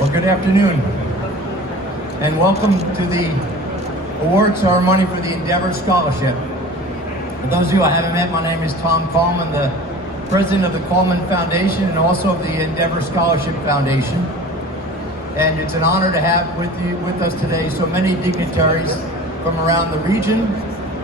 Well, good afternoon, and welcome to the award ceremony for the Endeavour Scholarship. For those of you I haven't met, my name is Tom Coleman, the president of the Coleman Foundation and also of the Endeavour Scholarship Foundation. And it's an honor to have with us today so many dignitaries from around the region,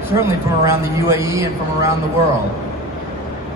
certainly from around the UAE and from around the world.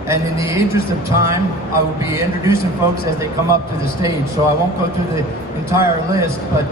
And in the interest of time, I will be introducing folks as they come up to the stage, so I won't go through the entire list, but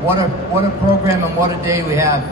what a program and what a day we have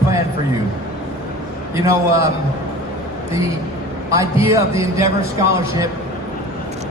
planned for you. You know, the idea of the Endeavour Scholarship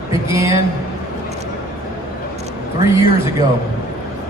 began 3 years ago,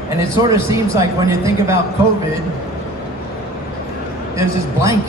and it sort of seems like when you think about COVID, there's this blank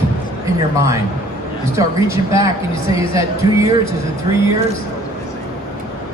in your mind. You start reaching back and you say, is that 2 years? Is it 3 years?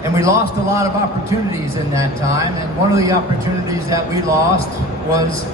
And we lost a lot of opportunities in that time. And one of the opportunities that we lost was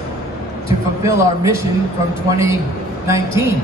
to fulfill our mission from 2019.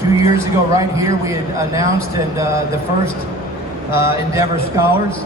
2 years ago, right here, we had announced the first Endeavour Scholars.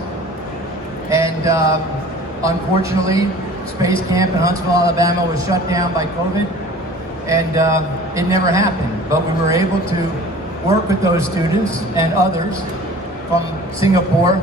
And unfortunately, Space Camp in Huntsville, Alabama was shut down by COVID. And it never happened, but we were able to work with those students and others from Singapore,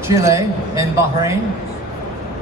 Chile, and Bahrain,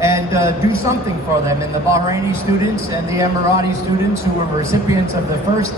and do something for them. And the Bahraini students and the Emirati students who were recipients of the first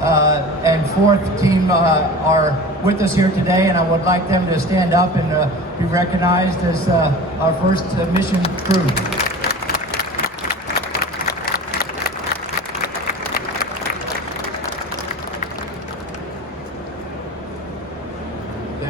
and fourth team are with us here today, and I would like them to stand up and be recognized as our first mission crew.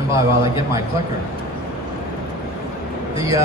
While I get my clicker. The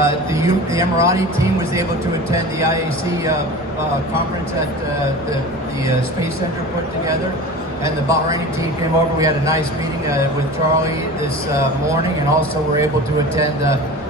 Emirati team was able to attend the IAC conference that the Space Center put together, and the Bahraini team came over. We had a nice meeting with Charlie this morning, and also were able to attend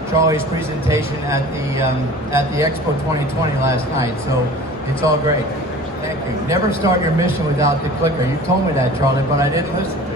Charlie's presentation at the Expo 2020 last night. So it's all great. Thank you. Never start your mission without the clicker. You told me that, Charlie, but I didn't listen to you.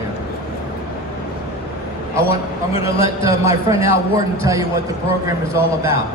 I'm going to let my friend Al Worden tell you what the program is all about.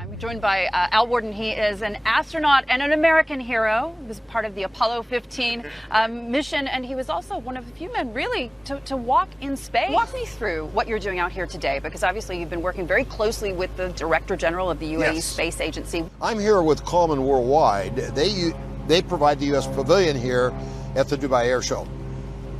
I'm joined by Al Worden. He is an astronaut and an American hero. He was part of the Apollo 15 mission, and he was also one of the few men really to walk in space. Walk me through what you're doing out here today, because obviously you've been working very closely with the Director General of the UAE Space Agency. I'm here with Coleman Worldwide. They provide the U.S. pavilion here at the Dubai Air Show.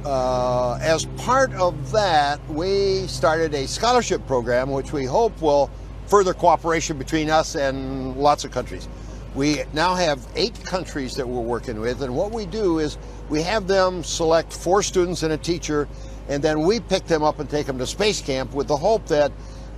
As part of that, we started a scholarship program, which we hope will further cooperation between us and lots of countries. We now have 8 countries that we're working with, and what we do is we have them select 4 students and a teacher, and then we pick them up and take them to space camp with the hope that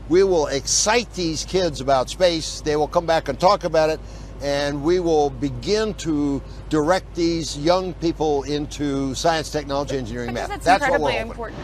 we will excite these kids about space. They will come back and talk about it, and we will begin to direct these young people into science, technology, engineering, math. That's incredibly important.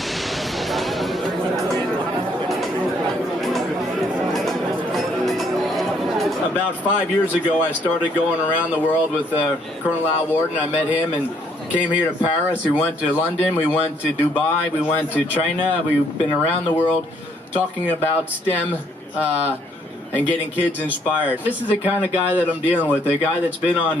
About 5 years ago, I started going around the world with Colonel Al Worden. I met him and came here to Paris. We went to London, we went to Dubai, we went to China. We've been around the world talking about STEM and getting kids inspired. This is the kind of guy that I'm dealing with, a guy that's been on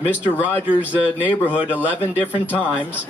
Mr. Rogers' Neighborhood 11 different times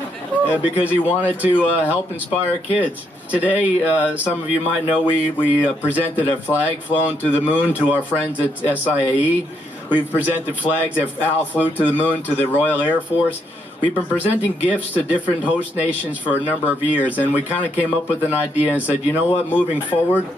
because he wanted to help inspire kids. Today, some of you might know we presented a flag flown to the moon to our friends at SIAE. We've presented flags that Al flew to the moon to the Royal Air Force. We've been presenting gifts to different host nations for a number of years, and we kind of came up with an idea and said, you know what, moving forward,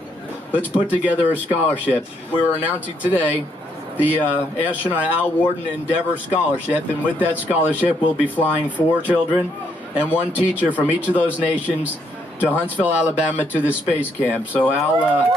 let's put together a scholarship. We were announcing today the Astronaut Al Worden Endeavour Scholarship, and with that scholarship, we'll be flying 4 children and 1 teacher from each of those nations to Huntsville, Alabama, to the space camp. So Al,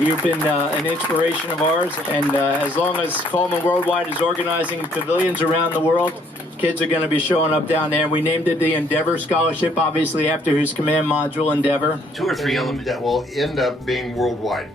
You've been an inspiration of ours, and as long as Coleman Worldwide is organizing pavilions around the world, kids are going to be showing up down there. We named it the Endeavour Scholarship, obviously after his command module, Endeavour. 2 or 3 elements that will end up being worldwide.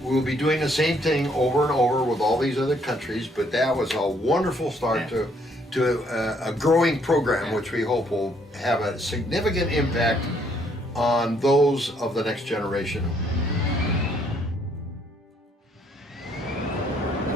We'll be doing the same thing over and over with all these other countries, but that was a wonderful start to a growing program, which we hope will have a significant impact on those of the next generation.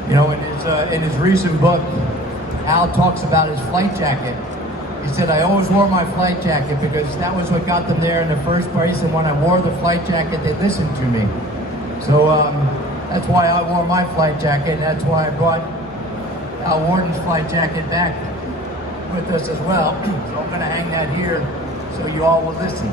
You know, in his recent book, Al talks about his flight jacket. He said, I always wore my flight jacket because that was what got them there in the first place, and when I wore the flight jacket, they listened to me. So that's why I wore my flight jacket, and that's why I brought Al Worden's flight jacket back with us as well. So I'm going to hang that here so you all will listen.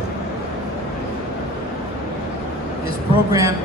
This program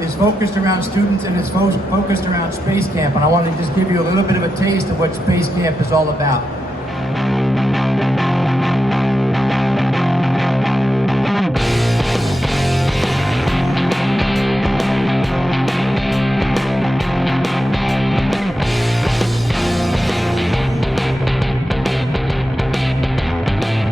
is focused around students and it's focused around Space Camp, and I want to just give you a little bit of a taste of what Space Camp is all about.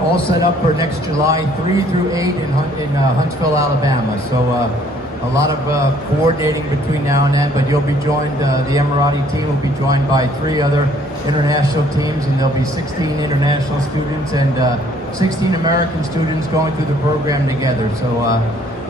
All set up for next July 3 through 8 in Huntsville, Alabama. So a lot of coordinating between now and then, but you'll be joined, the Emirati team will be joined by 3 other international teams, and there'll be 16 international students and 16 American students going through the program together. So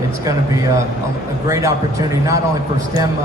it's going to be a great opportunity, not only for STEM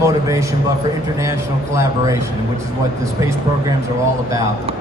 motivation, but for international collaboration, which is what the space programs are all about.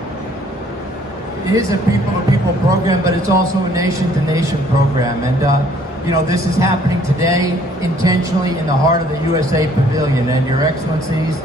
It is a people-to-people program, but it's also a nation-to-nation program. And, you know, this is happening today intentionally in the heart of the USA Pavilion. And Your Excellencies,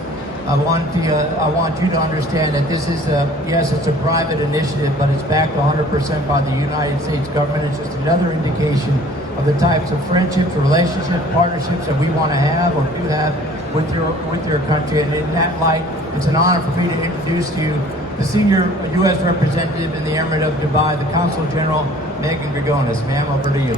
I want you to understand that this is, yes, it's a private initiative, but it's backed 100% by the United States government. It's just another indication of the types of friendships, relationships, partnerships that we want to have or do have with your country. And in that light, it's an honor for me to introduce to you the senior U.S. representative in the Emirate of Dubai, the Consul General, Megan Grigonis. Ma'am, over to you.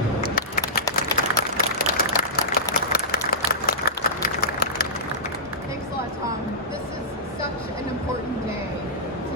Thanks a lot, Tom. This is such an important day.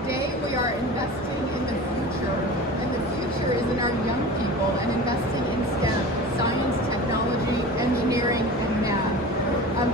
Today we are investing in the future, and the future is in our young people and investing in STEM, science, technology, engineering, and math.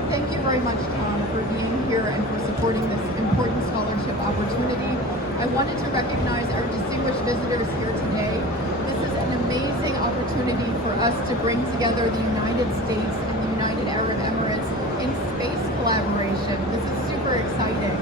Thank you very much, Tom, for being here and for supporting this important scholarship opportunity. I wanted to recognize our distinguished visitors here today. This is an amazing opportunity for us to bring together the United States and the United Arab Emirates in space collaboration. This is super exciting.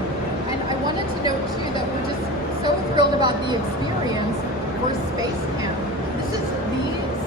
And I wanted to note too that we're just so thrilled about the experience for Space Camp. This is the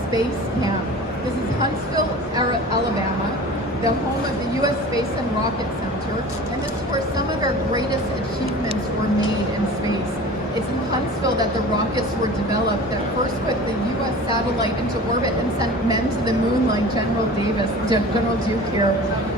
Space Camp. This is Huntsville, Alabama, the home of the U.S. Space and Rocket Center, and this is where some of our greatest achievements were made in space. It's in Huntsville that the rockets were developed that first put the U.S. satellite into orbit and sent men to the moon like General Duke here.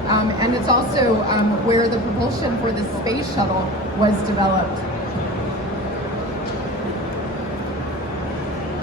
And it's also where the propulsion for the space shuttle was developed.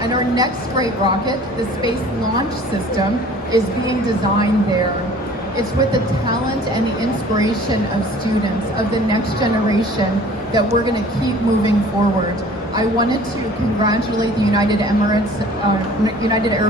And our next great rocket, the Space Launch System, is being designed there. It's with the talent and the inspiration of students of the next generation that we're going to keep moving forward. I wanted to congratulate the United Arab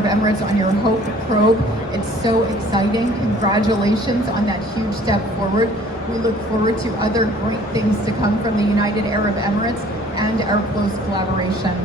Emirates on your HOPE probe. It's so exciting. Congratulations on that huge step forward. We look forward to other great things to come from the United Arab Emirates and our close collaboration.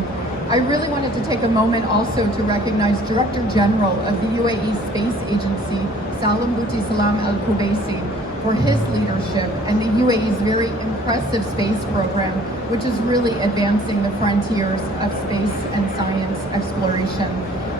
I really wanted to take a moment also to recognize Director General of the UAE Space Agency, Salam Bouti Salam Al Kubaisi for his leadership and the UAE's very impressive space program, which is really advancing the frontiers of space and science exploration.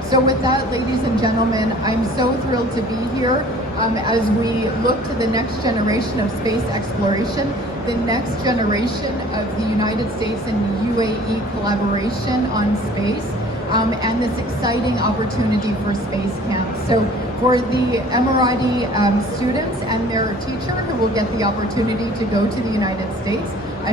So with that, ladies and gentlemen, I'm so thrilled to be here as we look to the next generation of space exploration, the next generation of the United States and UAE collaboration on space, and this exciting opportunity for Space Camp. So for the Emirati students and their teacher who will get the opportunity to go to the United States, I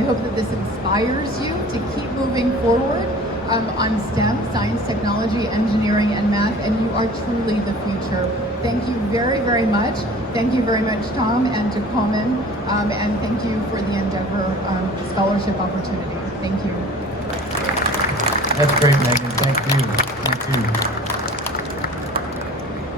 hope that this inspires you to keep moving forward on STEM, science, technology, engineering, and math, and you are truly the future. Thank you very, very much. Thank you very much, Tom, and to Coleman, and thank you for the Endeavour scholarship opportunity. Thank you. That's great, Megan. Thank you. Thank you.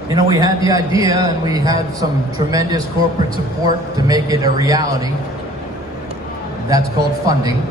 You know, we had the idea and we had some tremendous corporate support to make it a reality. That's called funding.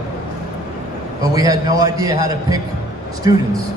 But we had no idea how to pick students.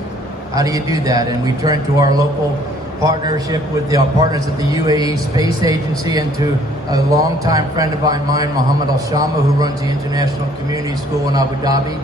How do you do that? And we turned to our local partnership with our partners at the UAE Space Agency and to a longtime friend of mine, Mohammed Al-Shama, who runs the International Community School in Abu Dhabi,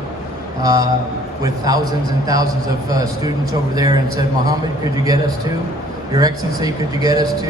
with thousands and thousands of students over there, and said, Mohammed, could you get us to? Your Excellency, could you get us to?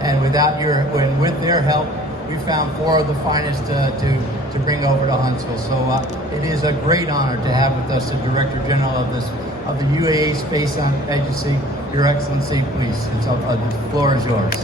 And with their help, we found 4 of the finest to bring over to Huntsville. So it is a great honor to have with us the Director General of the UAE Space Agency. Your Excellency, please, the floor is yours.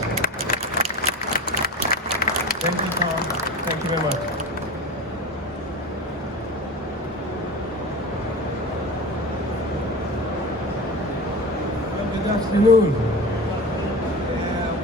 Thank you, Tom. Thank you very much. Well, good afternoon.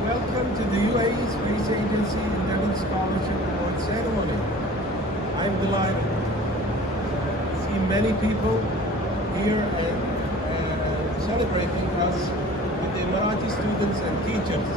Welcome to the UAE Space Agency Endeavour Scholarship Award Ceremony. I'm delighted to see many people here and celebrating us with the Emirati students and teachers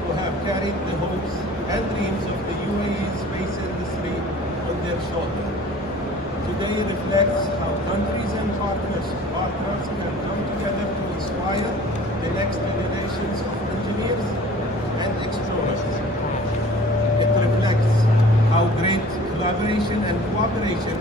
who have carried the hopes and dreams of the UAE space industry on their shoulders. Today reflects how countries and partners can come together to inspire the next generations of engineers and explorers. It reflects how great collaboration and cooperation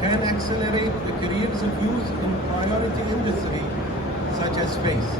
can accelerate the careers of youth in priority industry such as space.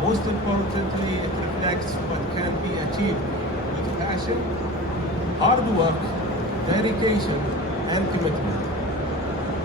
Most importantly, it reflects what can be achieved with passion, hard work, dedication, and commitment.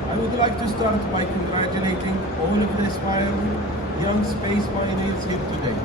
I would like to start by congratulating all of the aspiring young space pioneers here today.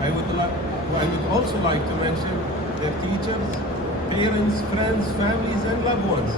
I would also like to mention their teachers, parents, friends, families, and loved ones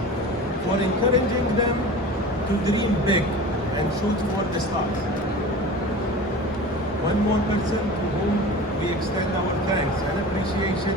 for encouraging them to dream big and shoot for the stars. One more person to whom we extend our thanks and appreciation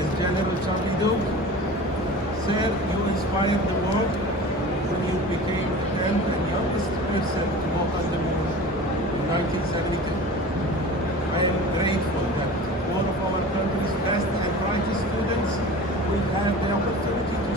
is General Charlie Duke. Sir, you inspired the world when you became the 10th and youngest person to walk on the moon in 1972. I am grateful that all of our country's best and brightest students will have the opportunity to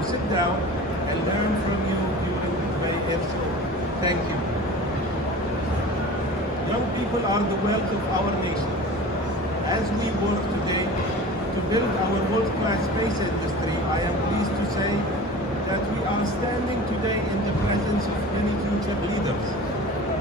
sit down and learn from you during the May Air Show. Thank you. Young people are the wealth of our nation. As we work today to build our world-class space industry, I am pleased to say that we are standing today in the presence of many future leaders.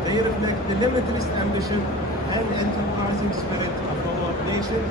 They reflect the limitless ambition and enterprising spirit of our nation,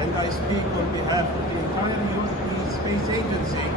and I speak on behalf of the entire European Space Agency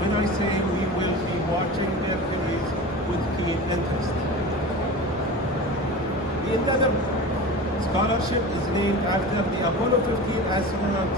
when I say we will be watching their careers with keen interest. The Endeavour Scholarship is named after the Apollo 15 astronaut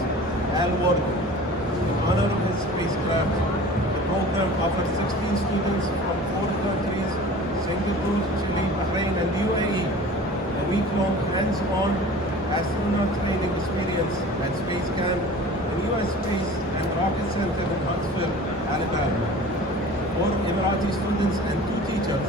Al Worden. In honor of his spacecraft, the program offers 16 students from 4 countries, Singapore, Chile, Bahrain, and the UAE, a week-long hands-on astronaut training experience at Space Camp, the U.S. Space and Rocket Center in Huntsville, Alabama. 4 Emirati students and 2 teachers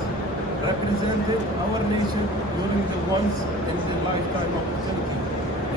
represented our nation during the once-in-a-lifetime opportunity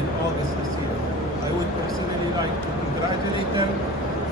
in August this year. I would personally like to congratulate them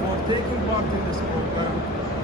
for taking part in this program.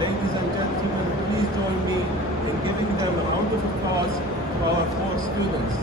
Ladies and gentlemen, please join me in giving them a round of applause for our 4 students.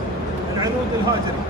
And Anud al-Hajri.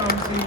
Shamsi,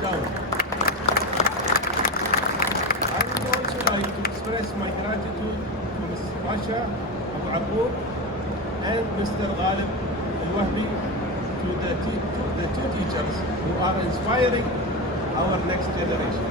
down. I would also like to express my gratitude to Ms. Rasha Abu Abu and Mr. Ghalib Al-Wahbi, to the two teachers who are inspiring our next generation.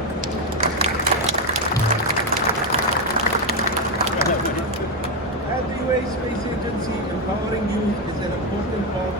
At the UAE Space Agency, empowering youth is an important part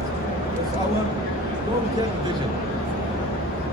of our long-term vision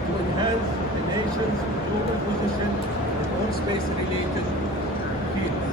to enhance the nation's global position in all space-related fields.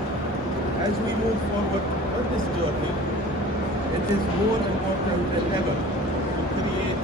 As we move forward on this journey, it is more important than ever to create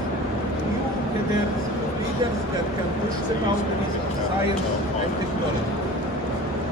new cadres of leaders that can push the boundaries of science and technology.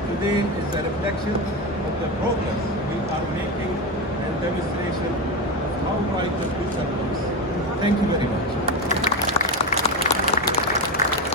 Today is a reflection of the progress we are making and demonstration of how bright the future looks. Thank you very much.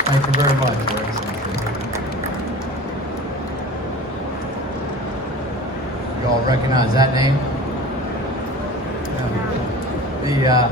Thank you very much, Your Excellency. You all recognize that name? Yeah.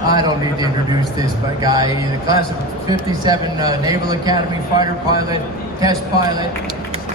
I don't need to introduce this guy. He's a class of 57 Naval Academy fighter pilot, test pilot,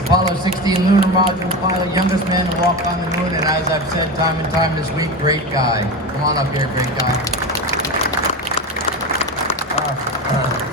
Apollo 16 lunar module pilot, youngest man to walk on the moon, and as I've said time and time this week, great guy. Come on up here, great guy.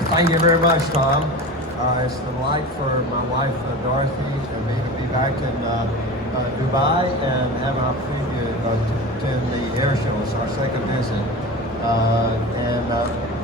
Thank you very much, Tom. It's a delight for my wife, Dorothy, and me to be back in Dubai and have an opportunity to attend the air show. It's our second visit.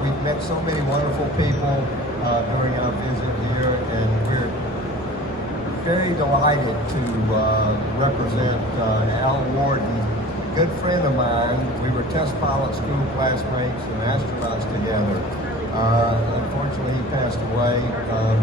We've met so many wonderful people during our visit here, and we're very delighted to represent Al Worden, good friend of mine. We were test pilot school classmates and astronauts together. Unfortunately, he passed away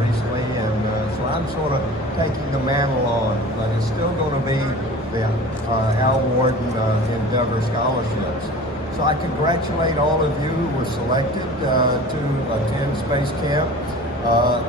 recently, and so I'm sort of taking the mantle on, but it's still going to be the Al Worden Endeavour scholarships. So I congratulate all of you who were selected to attend Space Camp.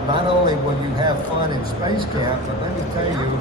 Not only will you have fun in Space Camp, but let me tell you,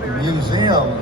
the museum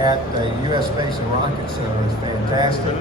at the U.S. Space and Rocket Center is fantastic.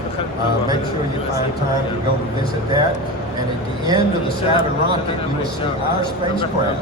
Make sure you find time to go visit that. And at the end of the Saturn rocket, you will see our spacecraft,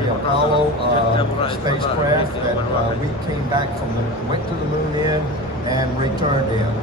the Apollo spacecraft that we came back from, went to the moon in and returned in.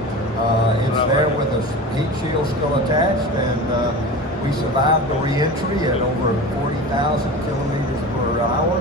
It's there with a heat shield still attached, and we survived the re-entry at over 40,000 kilometers per hour.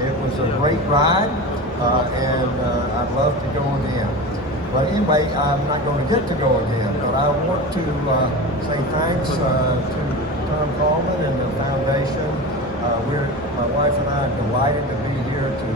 It was a great ride, and I'd love to go again. But anyway, I'm not going to get to go again, but I want to say thanks to Tom Coleman and the foundation. My wife and I are delighted to be here to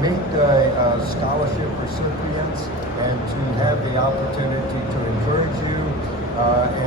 meet the scholarship recipients and to have the opportunity to encourage you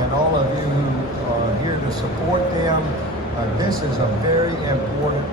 and all of you who are here to support them. This is a very important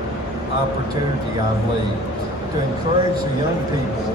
opportunity, I believe, to encourage the young people.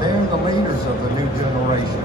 They're the leaders of the new generation,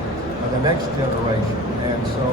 the next generation. And so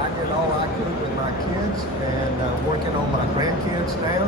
I did all I could with my kids and working on my grandkids now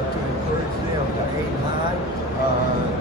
to encourage them to aim high,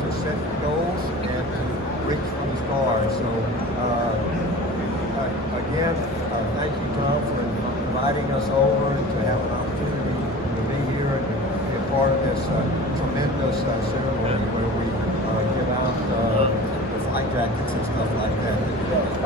to set goals, and to reach for the stars. So again, thank you, Tom, for inviting us over to have an opportunity to be here and be a part of this tremendous ceremony where we give out the flight jackets and stuff like that.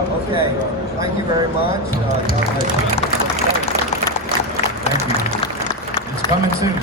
Okay, thank you very much. Thank you. It's coming soon.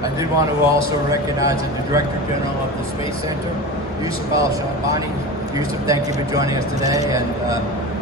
I did want to also recognize the Director General of the Space Center, Yusuf Al-Shabani. Yusuf, thank you for joining us today, and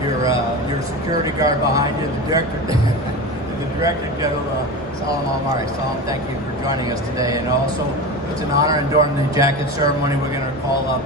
your security guard behind you, the Director General, Salam Al-Mari. Salam, thank you for joining us today, and also it's an honor, and during the jacket ceremony, we're going to call up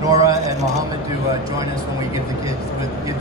Nora and Mohammed to join us when we give the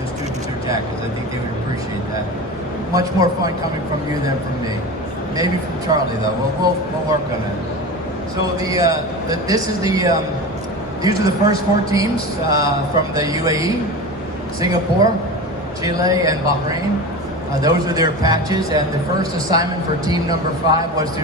students their jackets. I think they would appreciate that. Much more fun coming from you than from me. Maybe from Charlie though. We'll work on it. So these are the first 4 teams from the UAE, Singapore, Chile, and Bahrain. Those are their patches, and the first assignment for team number 5 was to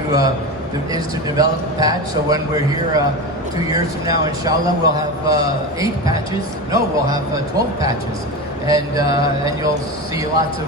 develop a patch. So when we're here 2 years from now, inshallah, we'll have 8 patches. No, we'll have 12 patches. And you'll see lots of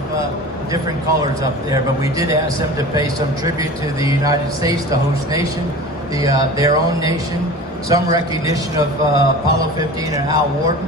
different colors up there. But we did ask them to pay some tribute to the United States, the host nation, their own nation, some recognition of Apollo 15 and Al Worden,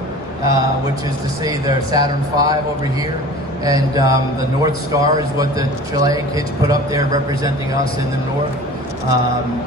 which is to say the Saturn V over here. And the North Star is what the Chilean kids put up there representing us in the north.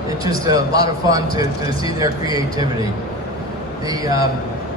It's just a lot of fun to see their creativity.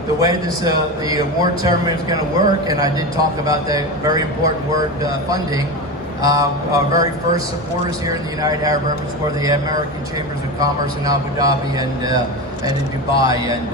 The way the award ceremony is going to work, and I did talk about that very important word, funding. Our very first supporters here in the United Arab Emirates were the American Chambers of Commerce in Abu Dhabi and in Dubai. And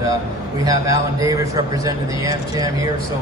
we have Alan Davis representing the AmCham here, so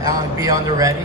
Alan, be on the ready.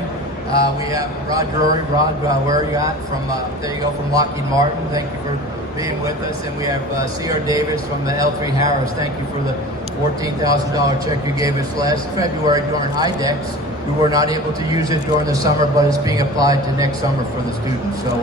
We have Rod Drury. Rod, where are you at? From there you go, from Lockheed Martin. Thank you for being with us. And we have C.R. Davis from the L3 Harris. Thank you for the $14,000 check you gave us last February during IDEX. We were not able to use it during the summer, but it's being applied to next summer for the students. So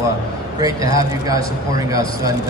great to have you guys supporting us. And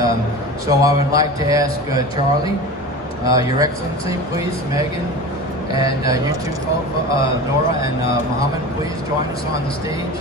so I would like to ask Charlie, Your Excellency, please, Megan, and you two, Nora and Mohammed, please join us on the stage.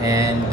And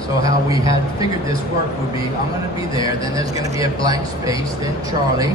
so how we had figured this work would be, I'm going to be there, then there's going to be a blank space, then Charlie,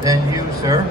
then you, sir.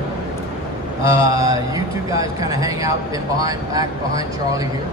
You two guys kind of hang out back behind Charlie here.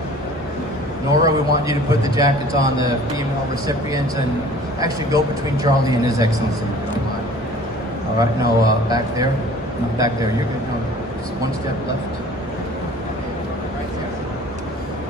Nora, we want you to put the jackets on the female recipients and actually go between Charlie and His Excellency. All right, no, back there. No, back there. You're good. No, just one step left. Right there.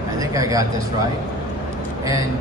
I think I got this right. And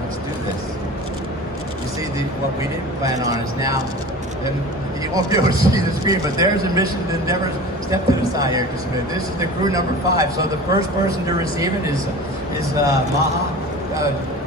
let's do this. You see, what we didn't plan on is now, then you won't be able to see the screen, but there's a mission to Endeavour. Step to the side here, just a minute. This is the crew number 5. So the first person to receive it is Maha.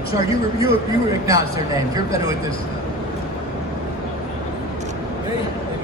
Sorry, you acknowledge their names. You're better with this.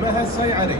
Maha Sayari.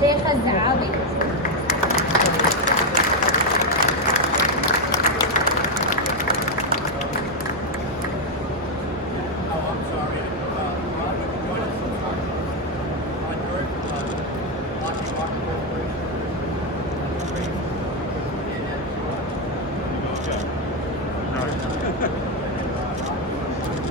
شيخ الزعابي.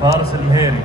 فارس الهيري.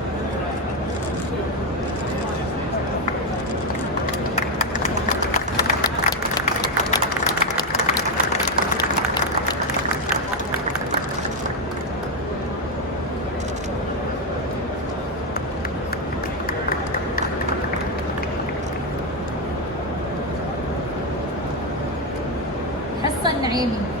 الصنعاني.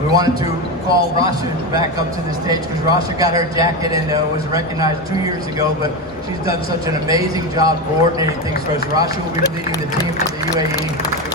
We wanted to call Rasha back up to the stage because Rasha got her jacket and was recognized 2 years ago, but she's done such an amazing job coordinating things for us. Rasha will be leading the team to the UAE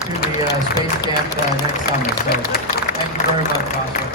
to the space camp next summer. So thank you very much, Rasha.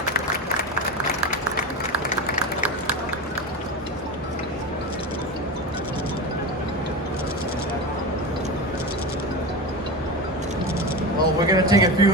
Well, we're gonna take a few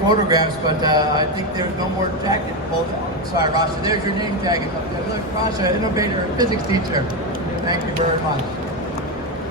photographs, but I think there's no more jacket. Well, sorry, Rasha. There's your name tag. Look, Rasha, innovator, physics teacher. Thank you very much.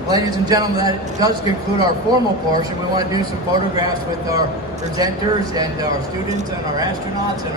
Ladies and gentlemen, that does conclude our formal portion. We want to do some photographs with our presenters and our students and our astronauts and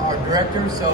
our directors. So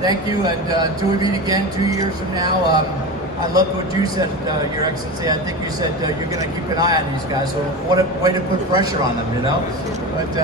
thank you, and until we meet again 2 years from now. I love what you said, Your Excellency. I think you said you're going to keep an eye on these guys. So what a way to put pressure on them, you know? But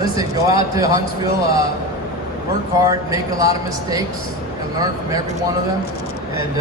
listen, go out to Huntsville, work hard, make a lot of mistakes, and learn from every one of them. And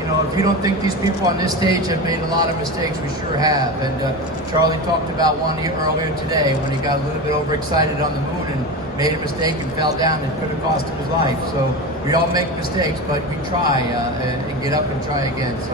you know, if you don't think these people on this stage have made a lot of mistakes, we sure have. And Charlie talked about one earlier today when he got a little bit overexcited on the moon and made a mistake and fell down. It could have cost him his life. So we all make mistakes, but we try and get up and try again. So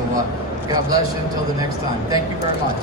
God bless you until the next time. Thank you very much.